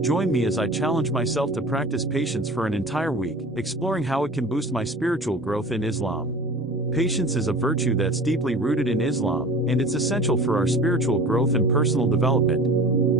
Join me as I challenge myself to practice patience for an entire week, exploring how it can boost my spiritual growth in Islam. Patience is a virtue that's deeply rooted in Islam, and it's essential for our spiritual growth and personal development.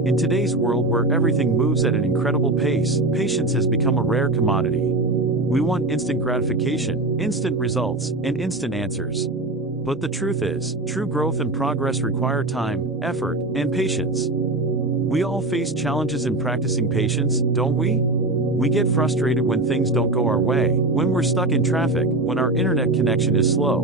In today's world where everything moves at an incredible pace, patience has become a rare commodity. We want instant gratification, instant results, and instant answers. But the truth is, true growth and progress require time, effort, and patience. We all face challenges in practicing patience, don't we? We get frustrated when things don't go our way, when we're stuck in traffic, when our internet connection is slow,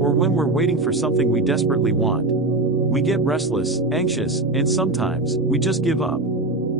or when we're waiting for something we desperately want. We get restless, anxious, and sometimes, we just give up.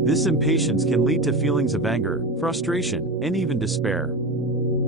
This impatience can lead to feelings of anger, frustration, and even despair.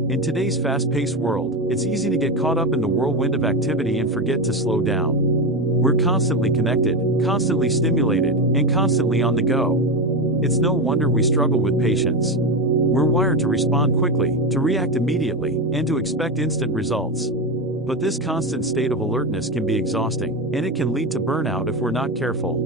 In today's fast-paced world, it's easy to get caught up in the whirlwind of activity and forget to slow down. We're constantly connected, constantly stimulated, and constantly on the go. It's no wonder we struggle with patience. We're wired to respond quickly, to react immediately, and to expect instant results. But this constant state of alertness can be exhausting, and it can lead to burnout if we're not careful.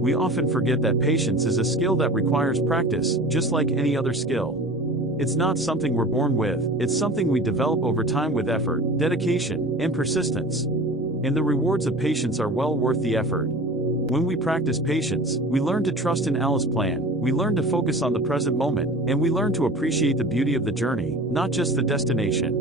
We often forget that patience is a skill that requires practice, just like any other skill. It's not something we're born with, it's something we develop over time with effort, dedication, and persistence. And the rewards of patience are well worth the effort. When we practice patience, we learn to trust in Allah's plan, we learn to focus on the present moment, and we learn to appreciate the beauty of the journey, not just the destination.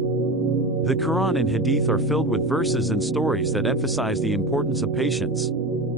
The Quran and Hadith are filled with verses and stories that emphasize the importance of patience.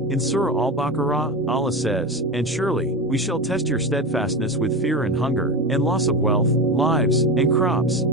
In Surah Al-Baqarah, Allah says, "And surely, we shall test your steadfastness with fear and hunger, and loss of wealth, lives, and crops.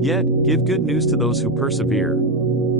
Yet, give good news to those who persevere."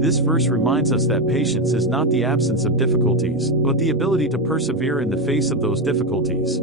This verse reminds us that patience is not the absence of difficulties, but the ability to persevere in the face of those difficulties.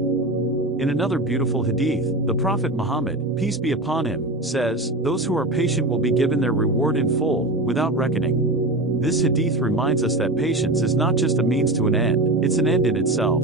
In another beautiful hadith, the Prophet Muhammad, peace be upon him, says, "Those who are patient will be given their reward in full, without reckoning." This hadith reminds us that patience is not just a means to an end, it's an end in itself.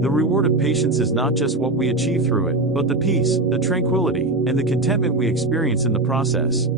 The reward of patience is not just what we achieve through it, but the peace, the tranquility, and the contentment we experience in the process.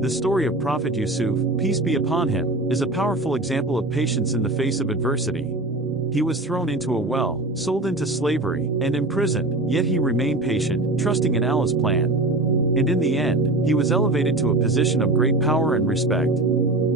The story of Prophet Yusuf, peace be upon him, is a powerful example of patience in the face of adversity. He was thrown into a well, sold into slavery, and imprisoned, yet he remained patient, trusting in Allah's plan. And in the end, he was elevated to a position of great power and respect.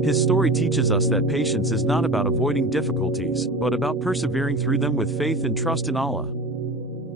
His story teaches us that patience is not about avoiding difficulties, but about persevering through them with faith and trust in Allah.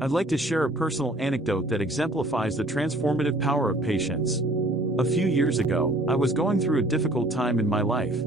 I'd like to share a personal anecdote that exemplifies the transformative power of patience. A few years ago, I was going through a difficult time in my life.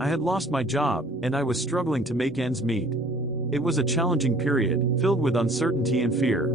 I had lost my job, and I was struggling to make ends meet. It was a challenging period, filled with uncertainty and fear.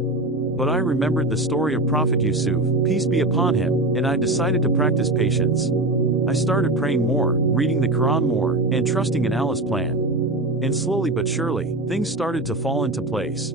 But I remembered the story of Prophet Yusuf, peace be upon him, and I decided to practice patience. I started praying more, reading the Quran more, and trusting in Allah's plan. And slowly but surely, things started to fall into place.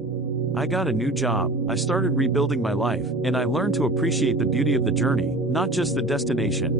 I got a new job, I started rebuilding my life, and I learned to appreciate the beauty of the journey, not just the destination.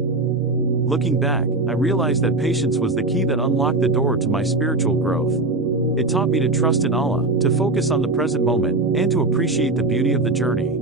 Looking back, I realized that patience was the key that unlocked the door to my spiritual growth. It taught me to trust in Allah, to focus on the present moment, and to appreciate the beauty of the journey.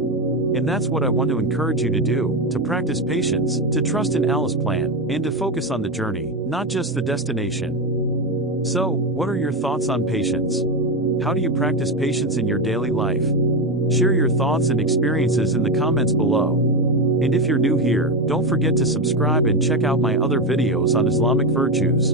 And that's what I want to encourage you to do, to practice patience, to trust in Allah's plan, and to focus on the journey, not just the destination. So, what are your thoughts on patience? How do you practice patience in your daily life? Share your thoughts and experiences in the comments below. And if you're new here, don't forget to subscribe and check out my other videos on Islamic virtues.